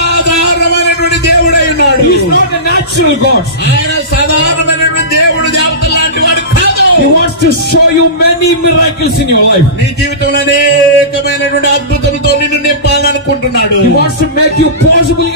అసాధారణమైనటువంటి దేవుడై ఉన్నాడు. He is not a natural God. ఆయన సాధారణమైనటువంటి దేవుడు దేవత లాంటి వాడు కాదు. He wants to show you many miracles in your life. నీ జీవితంలో అనేకమైనటువంటి అద్భుతాలతో నిన్ను నింపాలనుకుంటున్నాడు. He wants to make you impossible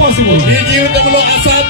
possible. నీ జీవితంలో అసాధ్యం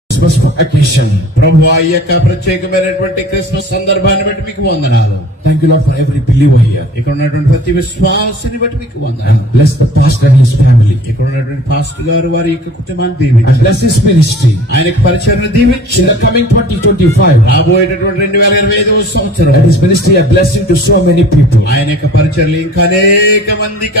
Christmas occasion. ప్రభువా ఈ యొక్క ప్రత్యేకమైనటువంటి క్రిస్మస్ సందర్భాన్ని బట్టి మీకు వందనాలు. Thank you, Lord, for every believer here. ఇక్కడ ఉన్నటువంటి ప్రతి విశ్వాసిని బట్టి మీకు వందనాలు. And bless the pastor and his family. ఇక్కడ ఉన్నటువంటి పాస్టర్ గారు వారి యొక్క కుటుంబాన్ని దీవించండి. And bless his ministry. ఆయనకు పరిచర్యను దీవించి In the coming 2025. రాబోయేటటువంటి 2025వ సంవత్సరం And his ministry a blessing to so many people. ఆయన యొక్క పరిచర్యలు ఇంకా అనేక మందికి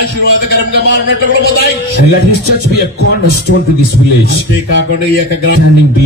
ఆశీర్వాదకరంగా మారినట్లు కూడా బదాయించండి. And let his church be a cornerstone to this village. అంతేకాకుండా ఈ యొక్క Standing be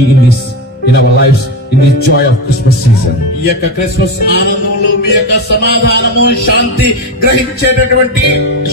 in our lives in the joy of Christmas season. ఈ యొక్క క్రిస్మస్ ఆనందంలో మీ యొక్క సమాధానము శాంతి గ్రహించేటటువంటి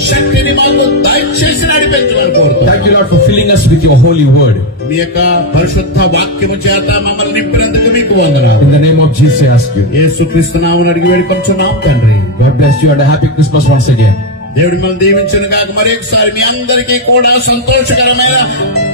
శక్తిని మాకు దయచేసి నడిపించమని కోరుతున్నాను. Thank you, Lord, for filling us with your holy word. మీ యొక్క పరిశుద్ధ వాక్యము చేత మమ్మల్ని నింపినందుకు మీకు వందనాలు. In the name of Jesus I ask you. యేసుక్రీస్తు నామమున అడిగి వేడుకొంచున్నాం తండ్రి. God bless you and a happy Christmas once again. దేవుడి మిమ్మల్ని దీవించును గాక. మరి ఒకసారి మీ అందరికీ కూడా సంతోషకరమైన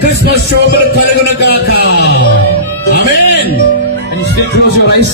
క్రిస్మస్ శోభలు కలుగును గాక. ఆమేన్. And you still close your eyes.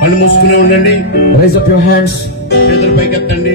కళ్ళు మూసుకునే ఉండండి. Raise up your hands చేతులు పైకెత్తండి.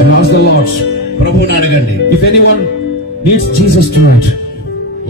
and ask the Lord. ప్రభువుని అడగండి. If anyone needs Jesus tonight,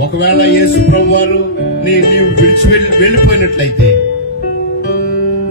ఒకవేళ యేసు ప్రభు వారు నీవు విడిచి వెళ్ళిపోయినట్లయితే,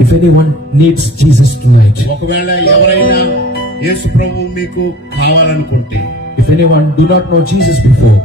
if anyone needs Jesus tonight, ఒకవేళ ఎవరైనా యేసు ప్రభు మీకు కావాలనుకుంటే, if anyone do not know Jesus before,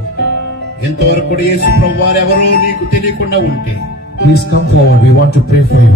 ఇంతవరకు కూడా యేసు ప్రభు వారు ఎవరో నీకు తెలియకుండా ఉంటే, please come forward. We want to pray for you.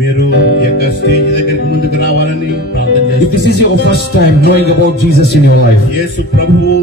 మీరు ఈ యొక్క స్టేజ్ దగ్గరికి ముందుకు రావాలని ప్రార్థన If this చేస్తున్నాను. is your first time knowing about Jesus in your life, యేసు ప్రభువు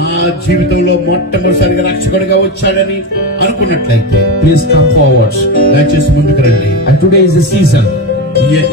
నా జీవితంలో మొట్టమొదటిసారిగా రక్షకుడిగా వచ్చాడని అనుకున్నట్లయితే, please come forward. దయచేసి ముందుకు రండి. And today is the season,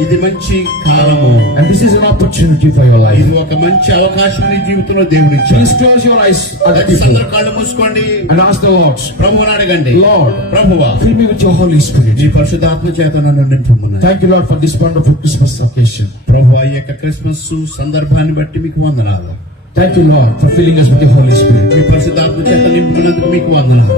ఇది మంచి కాలము. and this is an opportunity for your life. ఇది ఒక మంచి అవకాశం నీ జీవితంలో దేవుడు ఇచ్చాడు. Please close your eyes, other దయచేసి people, అందరూ కళ్ళు మూసుకోండి. and ask the Lord, ప్రభువుని అడగండి. Lord, ప్రభువా, fill me with your Holy Spirit. నీ పరిశుద్ధాత్మ చేత నన్ను నింపుమని. Thank you, Lord, for this wonderful Christmas occasion. ప్రభువా, ఈ యొక్క క్రిస్మస్ సందర్భాన్ని బట్టి మీకు వందనాలు. Thank you, Lord, for filling us with your Holy Spirit. మీ పరిశుద్ధాత్మ చేత నింపుకున్నందుకు మీకు వందనాలు.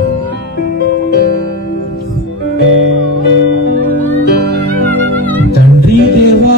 తండ్రి దేవా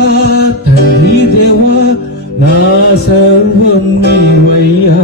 నా సర్వం నీవయ్యా,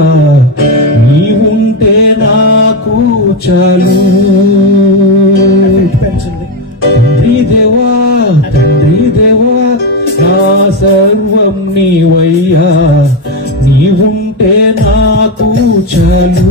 నీవుంటే నాకు చాలు. తండ్రి దేవా నా సర్వం నీవయ్యా, నీవుంటే నాకు చాలు.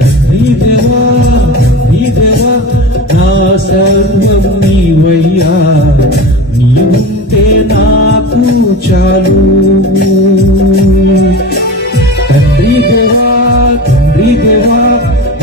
తండ్రి దేవా నా సర్వం నీవయ్యా, నీవుంటే నాకు చాలు. తండ్రి దేవా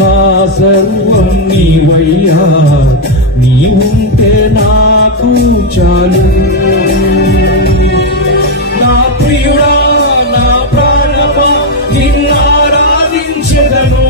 నా సర్వం నీవయ్యా, నీవుంటే నాకు చాలు. నా ప్రియుడా నా ప్రాణమా నిన్నారాధించెదను,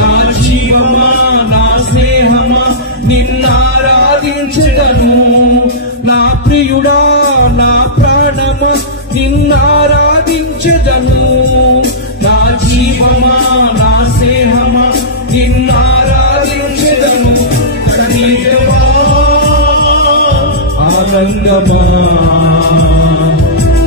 నా జీవమా నా స్నేహమా నిన్నారాధించెదను. నా ప్రియుడా నా ప్రాణమా నిన్నారాధించెదను, నా జీవమా నా స్నేహమా నిన్నారాధించెదను. కనీయమా ఆనందమా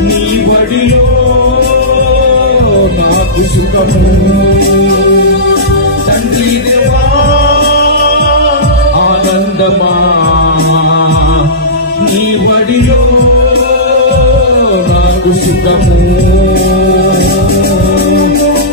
నీ బడిలో నాకు సుఖము. తండ్రి దేవా ఆనందమా నీ బడిలో నాకు సుఖము.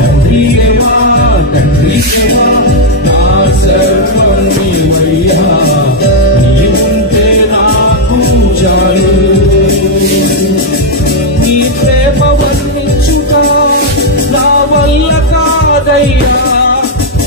తండ్రి దేవా నా సర్వం నీవయ్యా, నీవుంటే నాకు చాలు. నీ ప్రేమ వర్ణించుట నా వల్ల కాదయ్యా,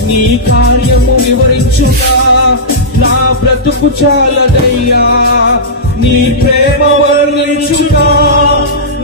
నీ కార్యము వివరించుట నా బ్రతుకు చాలదయ్యా. నీ ప్రేమ వర్ణించుట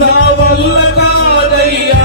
నా వల్ల కాదయ్యా,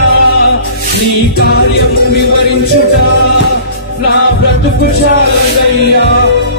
నీ కార్యము వివరించుట నా బ్రతుకు చాలదయ్యా.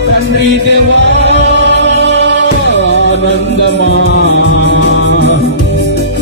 తండ్రి దేవా ఆనందమా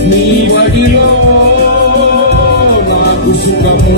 నీ వడిలో నాకు సుఖము.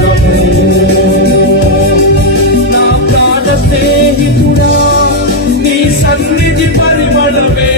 సుఖము నా ప్రాణ స్నేహితుడా నీ సన్నిధి పరిమళమే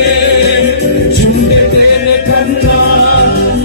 చుండె తేనె కన్నా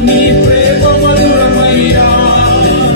నీ ప్రేమ మధురమయ్యా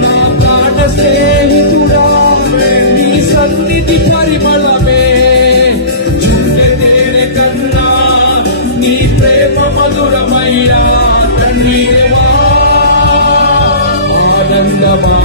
నా ప్రాణ స్నేహితుడా నీ సన్నిధి పరిమళమే చుండె తేనె కన్నా నీ ప్రేమ మధురమయ్యా తండ్రి దేవా ఆనందమా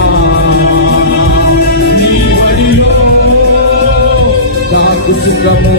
నీ వడిలో నాకు సుఖము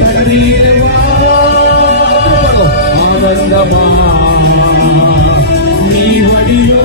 తండ్రి దేవా ఆనందమా నీ వడిలో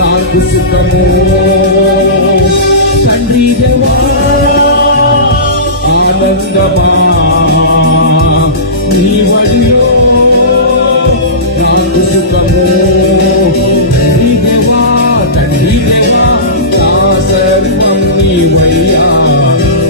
నాకు సుఖము తండ్రి దేవా ఆనందమా నీ వడిలో నాకు సుఖము తండ్రి దేవా నా సర్వం నీవయ్యా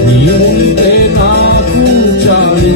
నీ ఉంటే నాకు చాలు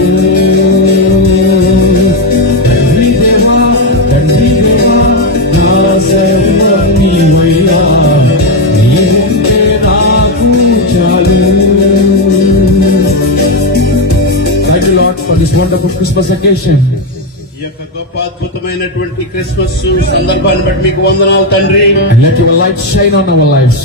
తండ్రి దేవా నా సర్వం నీవయ్యా నీ ఉంటే నాకు చాలు. Thank you, Lord, for this wonderful Christmas occasion. ఈ యొక్క గొప్ప అద్భుతమైనటువంటి క్రిస్మస్ సందర్భాన్ని బట్టి మీకు వందనాలు తండ్రి. And let your light shine on our lives.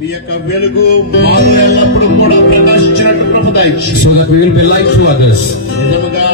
మీ యొక్క వెలుగు మాలో ఎల్లప్పుడూ కూడా ప్రకాశించినట్టు కృపదయించు. So that we will be light to others. నిజముగా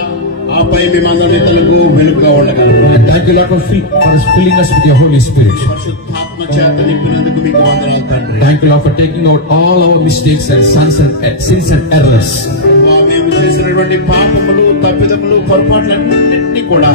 ఆపై మేమందరి ఇతరులకు వెలుగుగా ఉండగలము. And thank you, Lord, for filling us with your Holy Spirit. పరిశుద్ధాత్మ చేత నింపినందుకు మీకు వందనాలు తండ్రి. Thank you, Lord, for taking out all our mistakes and sins and errors. మేము చేసినటువంటి పాపములు తప్పిదములు పొరపాట్లన్నింటినీ కూడా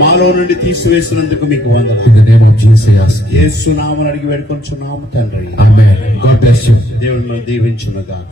మాలో నుండి తీసివేసినందుకు మీకు వందనాలు. In the name of Jesus, I ask. యేసు నామమున అడిగి వేడుకొనుచున్నాము తండ్రి. Amen. God bless you. దేవుని దీవించును గాక.